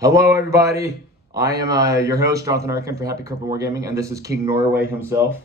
Hello, everybody. I am your host, Jonathan Arkin for Happy Cripple Wargaming, and this is King Norway himself,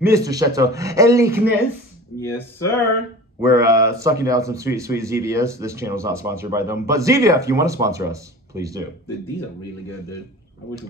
Mr. Chateau Eliknes. Yes, sir. We're sucking down some sweet, sweet Zevias. This channel is not sponsored by them, but Zevia, if you want to sponsor us, please do. Dude, these are really good, dude.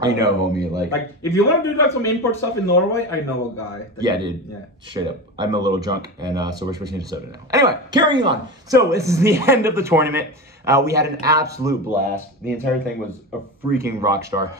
I know, homie. Like, if you want to do like some import stuff in Norway, I know a guy. Yeah, dude. Yeah. Straight up. I'm a little drunk, and so we're switching to soda now. Anyway, carrying on. So this is the end of the tournament. We had an absolute blast. The entire thing was a freaking rock star.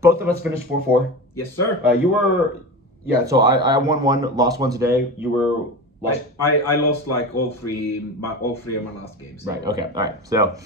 Both of us finished 4-4. Yes, sir. You were, yeah. So I won one, lost one today. You were lost. I lost like all three of my last games. Right. Okay. All right. So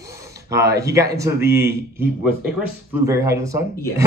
he got into he was Icarus, flew very high to the sun. Yes.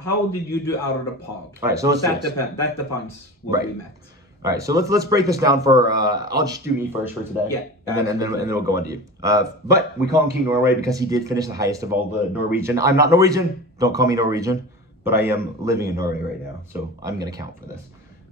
How did you do out of the park? All right. So that defines what we met. All right, so let's break this down for. I'll just do me first for today. Yeah. And then we'll go on to you. But we call him King Norway because he did finish the highest of all the Norwegian. I'm not Norwegian. Don't call me Norwegian. But I am living in Norway right now, so I'm gonna count for this.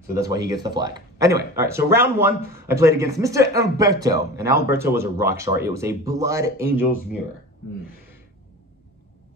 So that's why he gets the flag. Anyway, all right. So round one, I played against Mr. Alberto, and Alberto was a rock star. It was a Blood Angels mirror.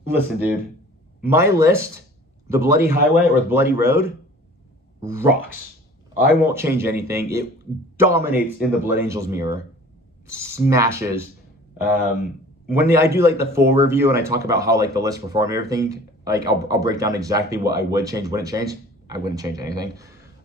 Listen, dude, my list, the Bloody Highway or the Bloody Road, rocks. I won't change anything. It dominates in the Blood Angels mirror. Smashes. When I do like the full review and I talk about how like the list performed and everything, like I'll break down exactly what I would change, wouldn't change. I wouldn't change anything.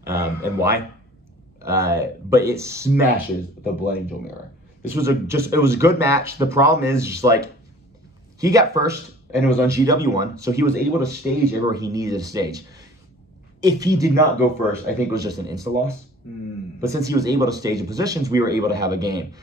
And why. But it smashes the Blood Angel mirror. This was it was a good match. The problem is just like he got first and it was on GW1, so he was able to stage everywhere he needed to stage. If he did not go first, I think it was just an insta-loss. But since he was able to stage the positions, we were able to have a game.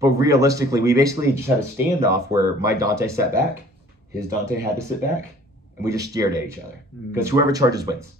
But realistically, we basically just had a standoff where my Dante sat back, his Dante had to sit back, and we just stared at each other. Because whoever charges wins.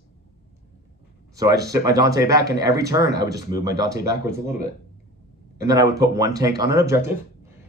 So I just sit my Dante back, and every turn, I would just move my Dante backwards a little bit. And then I would put one tank on an objective.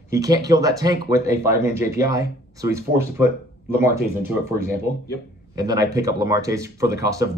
He can't kill that tank with a 5-man JPI, so he's forced to put Lamartes into it, for example. Yep. And then I pick up Lamartes for the cost of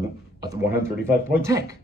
a 135-point tank.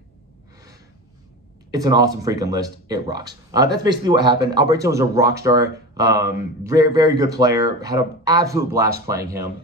It's an awesome freaking list. It rocks. That's basically what happened. Alberto was a rock star. Very, very good player. Had an absolute blast playing him.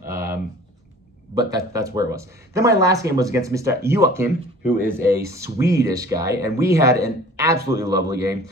But that's where it was. Then my last game was against Mr. Joachim, who is a Swedish guy. And we had an absolutely lovely game.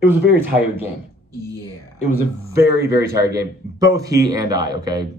It was a very tired game. Yeah. It was a very, very tired game. Both he and I, okay?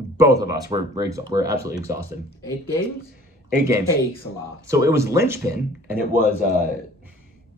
Both of us were absolutely exhausted. 8 games? 8 games. Takes a lot. So it was Linchpin, and it was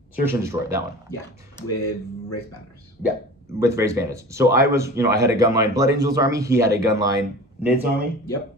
Search and Destroy, that one. Yeah, with raised banners. Yeah, with raised banners. So I was, I had a gunline Blood Angels army. He had a gunline Nids army. Yep.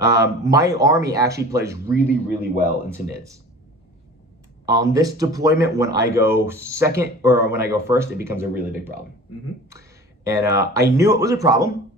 My army actually plays really, really well into Nids. On this deployment, when I go second or when I go first, it becomes a really big problem. And I knew it was a problem.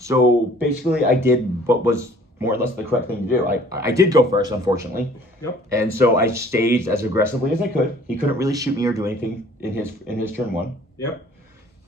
So basically, I did what was more or less the correct thing to do. I did go first, unfortunately. Yep. And so I staged as aggressively as I could. He couldn't really shoot me or do anything in his turn 1. Yep.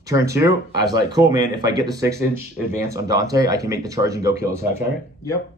Turn 2, I was like, cool, man. If I get the 6-inch advance on Dante, I can make the charge and go kill his half tyrant. Yep.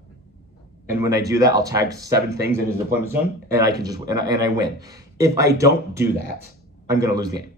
And when I do that, I'll tag 7 things in his deployment zone, and I can just and I win. If I don't do that, I'm gonna lose the game.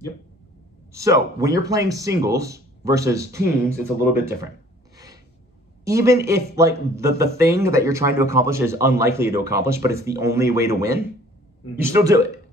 Yep. So when you're playing singles versus teams, it's a little bit different. Even if like the thing that you're trying to accomplish is unlikely to accomplish, but it's the only way to win, you still do it.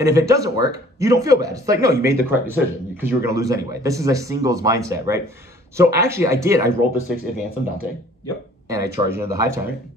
And if it doesn't work, you don't feel bad. It's like, no, you made the correct decision because you were going to lose anyway. This is a singles mindset, right? So actually I did. I rolled the 6 advance on Dante. Yep. And I charged into the Hive Tyrant.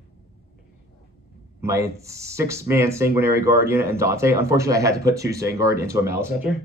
My 6-man Sanguinary Guard unit and Dante. Unfortunately, I had to put 2 Sanguard into a Maliceptor.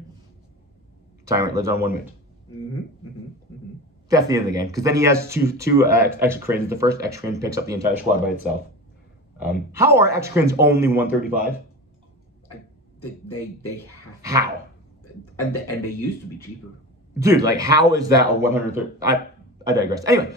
Tyrant lives on 1 wound. That's the end of the game, because then he has two extra crins. The first extra crin picks up the entire squad by itself. How are extra crins only 135? They have. How? And they used to be cheaper. Dude, like how is that a 130? I digress. Anyway,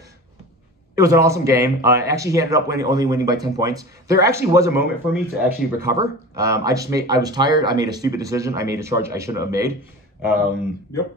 it was an awesome game. Actually, he ended up only winning by 10 points. There actually was a moment for me to actually recover. I was tired. I made a stupid decision. I made a charge I shouldn't have made. Yep.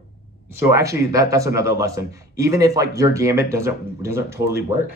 So actually, that's another lesson. Even if like your gambit doesn't totally work,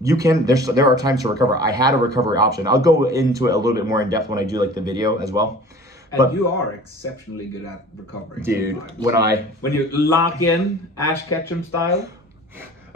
you can. There are times to recover. I had a recovery option. I'll go into it a little bit more in depth when I do like the video as well. And But- you are exceptionally good at recovering. Dude, sometimes. When you lock in Ash Ketchum style.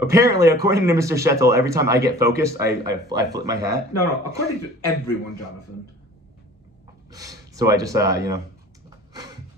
apparently, according to Mr. Shettel, every time I get focused, I flip my hat. No, according to everyone, Jonathan. So I just, you know,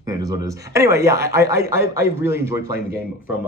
it is what it is. Anyway, yeah, I really enjoyed playing the game from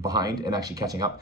behind and actually catching up.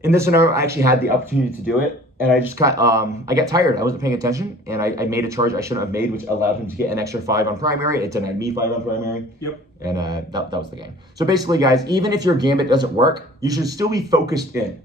In this scenario, I actually had the opportunity to do it, and I just got, I got tired. I wasn't paying attention, and I made a charge I shouldn't have made, which allowed him to get an extra 5 on primary. It denied me 5 on primary. Yep. And that was the game. So basically, guys, even if your gambit doesn't work, you should still be focused in.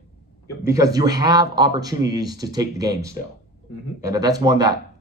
Yep. Because you have opportunities to take the game still. And that's one that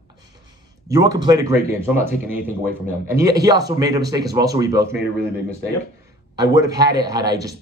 Joachim played a great game, so I'm not taking anything away from him. And he also made a mistake as well, so we both made a really big mistake. Yep. I would have had it had I just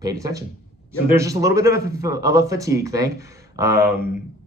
paid attention. So Yep. there's just a little bit of a fatigue thing.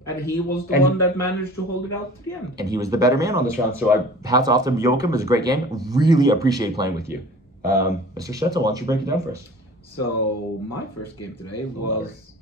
And he was the one that managed to hold it out to the end. And he was the better man on this round, so hats off to Joachim. It was a great game. Really appreciate playing with you. Mr. Shetzel, why don't you break it down for us? So my first game today was...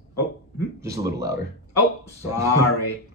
Just a little louder. Oh, sorry.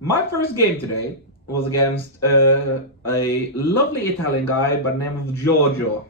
My first game today was against a lovely Italian guy by the name of Giorgio.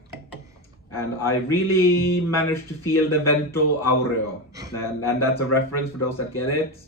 And I really managed to feel the Vento Aureo. And that's a reference for those that get it.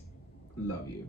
Love you.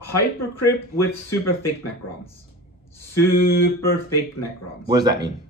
Hypercrypt with super thick Necrons. Super thick Necrons. What does that mean?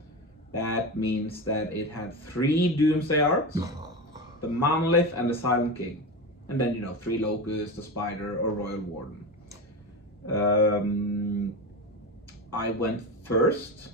That means that it had 3 Doomsday Arcs, the Monolith and the Silent King. And then, you know, 3 Locusts, the Spider, or Royal Warden. I went first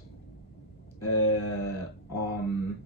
on...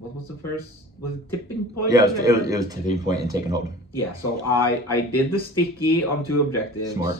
What was the first? Was it Tipping Point? Yeah, it was Tipping Point and Taking Hold. Yeah, so I did the sticky on 2 objectives. Smart.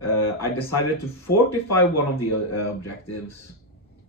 I decided to fortify one of the objectives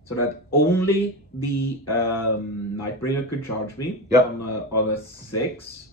so that only the Nightbringer could charge me on a 6.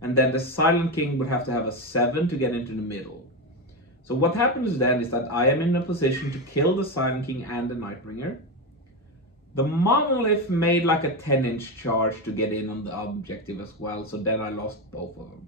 And then the Silent King would have to have a 7 to get into the middle. So what happens then is that I am in a position to kill the Silent King and the Nightbringer. The Monolith made like a 10-inch charge to get in on the objective as well, so then I lost both of them.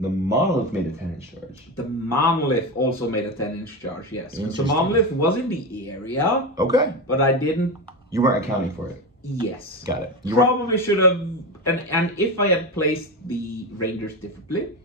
The Monolith made a 10-inch charge. The Monolith also made a 10-inch charge, yes. The Monolith was in the area. Okay. But I didn't... You weren't accounting for it. Yes. Got it. Probably should have... And if I had placed the Rangers differently,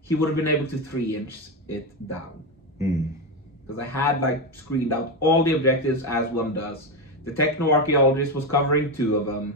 he would have been able to 3-inch it down. Because I had like screened out all the objectives as one does. The Techno-Archaeologist was covering 2 of them.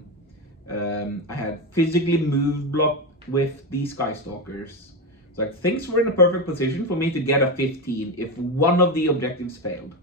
I had physically moved block with the Skystalkers. So like, things were in a perfect position for me to get a 15 if one of the objectives failed.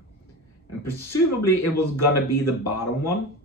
And presumably it was gonna be the bottom one.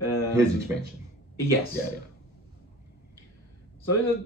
His expansion. Yes. Yeah. So,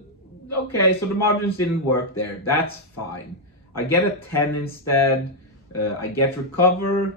okay, so the margins didn't work there. That's fine. I get a 10 instead. I get Recover.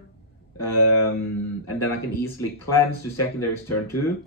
And then I can easily cleanse to secondaries turn 2.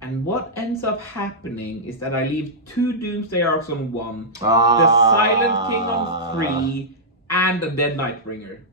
And what ends up happening is that I leave 2 Doomsday Arcs on 1, the Silent King on 3, and the Dead Nightbringer.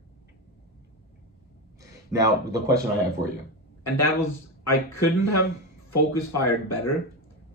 Now, the question I have for you. And that was, I couldn't have focus fired better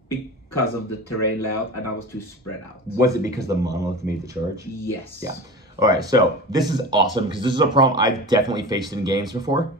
because of the terrain layout, and I was too spread out. Was it because the Monolith made the charge? Yes. Yeah. All right, so this is awesome because this is a problem I've definitely faced in games before,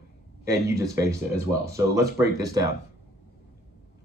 and you just faced it as well. So let's break this down.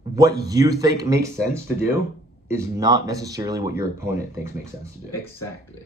What you think makes sense to do is not necessarily what your opponent thinks makes sense to do. Exactly.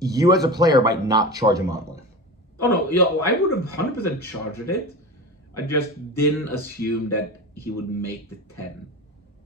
You as a player might not charge a Monolith. Oh no, I would have 100% charged it. I just didn't assume that he would make the 10.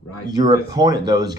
Right? Your opponent, though, he's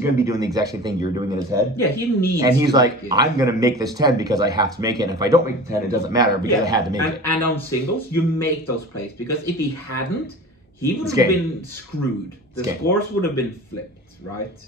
gonna be doing the exact same thing you're doing in his head. Yeah, he needs and he's to like, make it. I'm gonna make this 10 because I have to make it. And if I don't make the 10, it doesn't matter because I had to make it. And on singles, you make those plays because if he hadn't, he would have been screwed. The scores would have been flipped, right?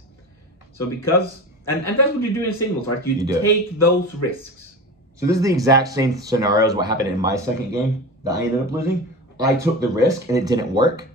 So because and that's what you do in singles, right? You take those risks. So this is the exact same scenario as what happened in my second game that I ended up losing. I took the risk and it didn't work.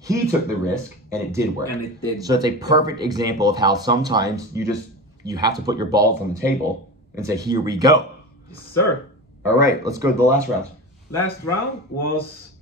He took the risk and it did work. And it did. So it's a perfect example of how sometimes you have to put your balls on the table and say, here we go. Yes, sir. All right, let's go to the last round. Last round was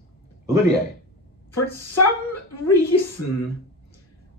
Olivier. For some reason,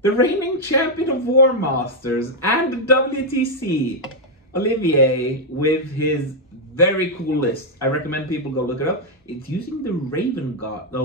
the reigning champion of War Masters and the WTC, Olivier with his very cool list. I recommend people go look it up. It's using the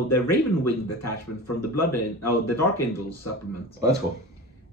the Raven Wing detachment from the Dark Angels supplement. Oh, that's cool.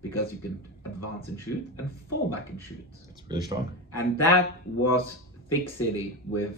Because you can advance and shoot and fall back and shoot. It's really strong. And that was Thick City with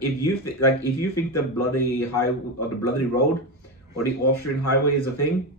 if you think the bloody road or the Austrian highway is a thing,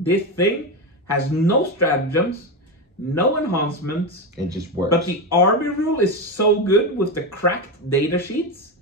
this thing has no stratagems, no enhancements. It just works. But the army rule is so good with the cracked data sheets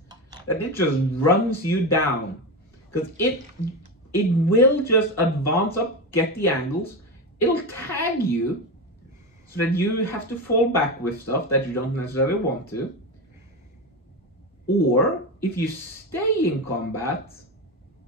that it just runs you down. Because it will just advance up, get the angles. It'll tag you so that you have to fall back with stuff that you don't necessarily want to. Or if you stay in combat,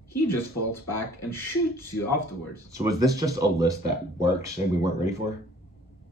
he just falls back and shoots you afterwards. So was this just a list that works and we weren't ready for?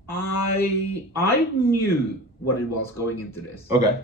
I knew what it was going into this. Okay.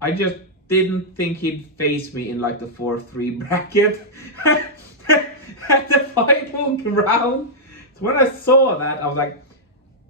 I just didn't think he'd face me in like the 4-3 bracket at the final round. So when I saw that, I was like,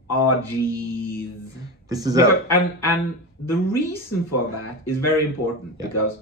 oh jeez. This is and the reason for that is very important because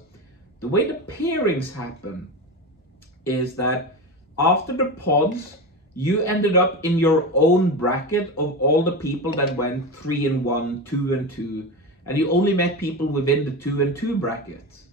the way the pairings happen is that after the pods, you ended up in your own bracket of all the people that went 3-1, 2-2, and you only met people within the 2-2 brackets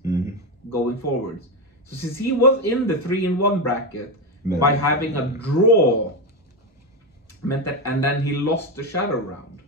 going forwards. So since he was in the 3-1 bracket, by having a draw, meant that, and then he lost the shadow round,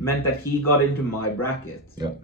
meant that he got into my bracket. Yep.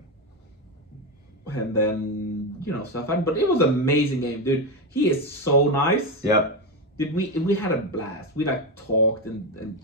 And then, stuff happened. But it was an amazing game, dude. He is so nice. Yep. Dude, we had a blast. We talked and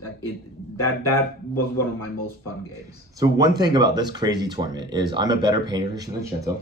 that was one of my most fun games. So one thing about this crazy tournament is I'm a better painter than Cheto.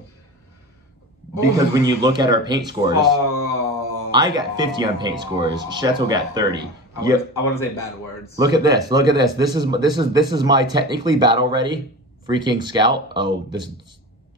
Because when you look at our paint scores, I got 50 on paint scores. Cheto got 30. I want to say bad words. Look at this. Look at this. This is my technically battle ready freaking scout. Oh, this.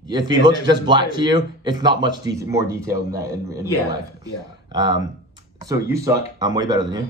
If he looks just black to you, it's not much more detailed than that in real life. Yeah. So you suck. I'm way better than you.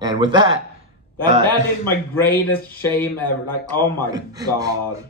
And with that, that is my greatest shame ever. Like, oh my god.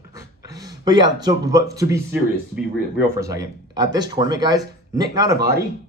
But yeah. But to be serious, to be real for a second, at this tournament, guys, Nick Nanavati,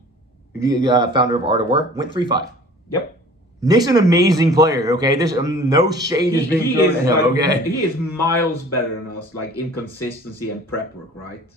the founder of Art of War, went 3-5. Yep. Nick's an amazing player, okay? There's no shade is being thrown at him, okay? He is miles better than us, like in consistency and prep work, right?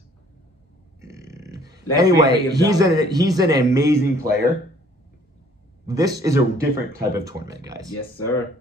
Anyway, he's an amazing player. This is a different type of tournament, guys. Yes, sir.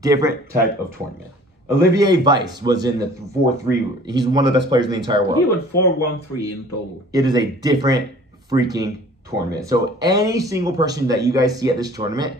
Different type of tournament. Olivier Weiss was in the 4-3. He's one of the best players in the entire world. He went 4-1-3 in total. It is a different freaking tournament. So any single person that you guys see at this tournament,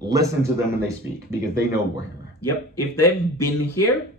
listen to them when they speak because they know Warhammer. Yep. If they've been here,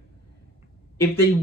if they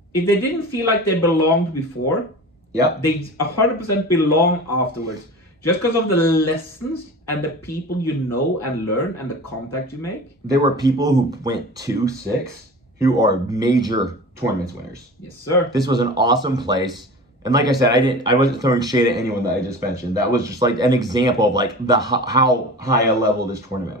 didn't feel like they belonged before, yep, they 100% belong afterwards. Just because of the lessons and the people you know and learn and the contact you make. There were people who went 2-6 who are major tournaments winners. Yes, sir. This was an awesome place. And like I said, I wasn't throwing shade at anyone that I just mentioned. That was just like an example of like how high a level this tournament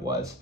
was.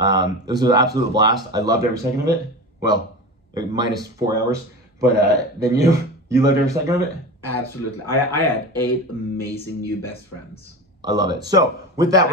It was an absolute blast. I loved every second of it. Well, minus 4 hours. But then you loved every second of it? Absolutely. I had 8 amazing new best friends. I love it. So with that,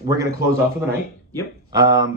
we're gonna close off for the night. Yep.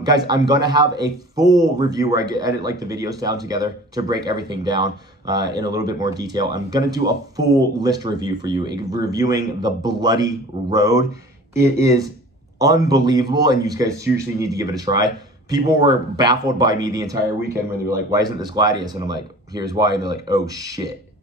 Guys, I'm gonna have a full review where I edit like the videos down together to break everything down in a little bit more detail. I'm gonna do a full list review for you, reviewing the Bloody Road. It is unbelievable, and you guys seriously need to give it a try. People were baffled by me the entire weekend when they were like, "Why isn't this Gladius?" And I'm like, "Here's why." And they're like, "Oh shit.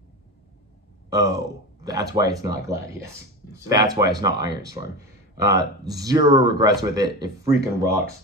Oh, that's why it's not Gladius. That's why it's not Ironstorm." Zero regrets with it. It freaking rocks.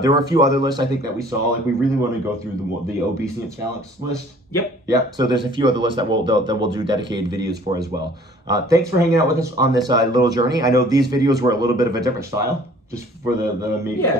There were a few other lists I think that we saw. Like we really want to go through the Obedience Phalanx list. Yep. Yep. So there's a few other lists that we'll do dedicated videos for as well. Thanks for hanging out with us on this little journey. I know these videos were a little bit of a different style, just for the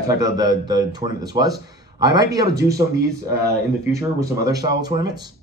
type of the tournament this was. I might be able to do some of these in the future with some other style tournaments.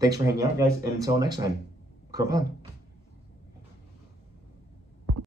Thanks for hanging out, guys, and until next time, Kropan.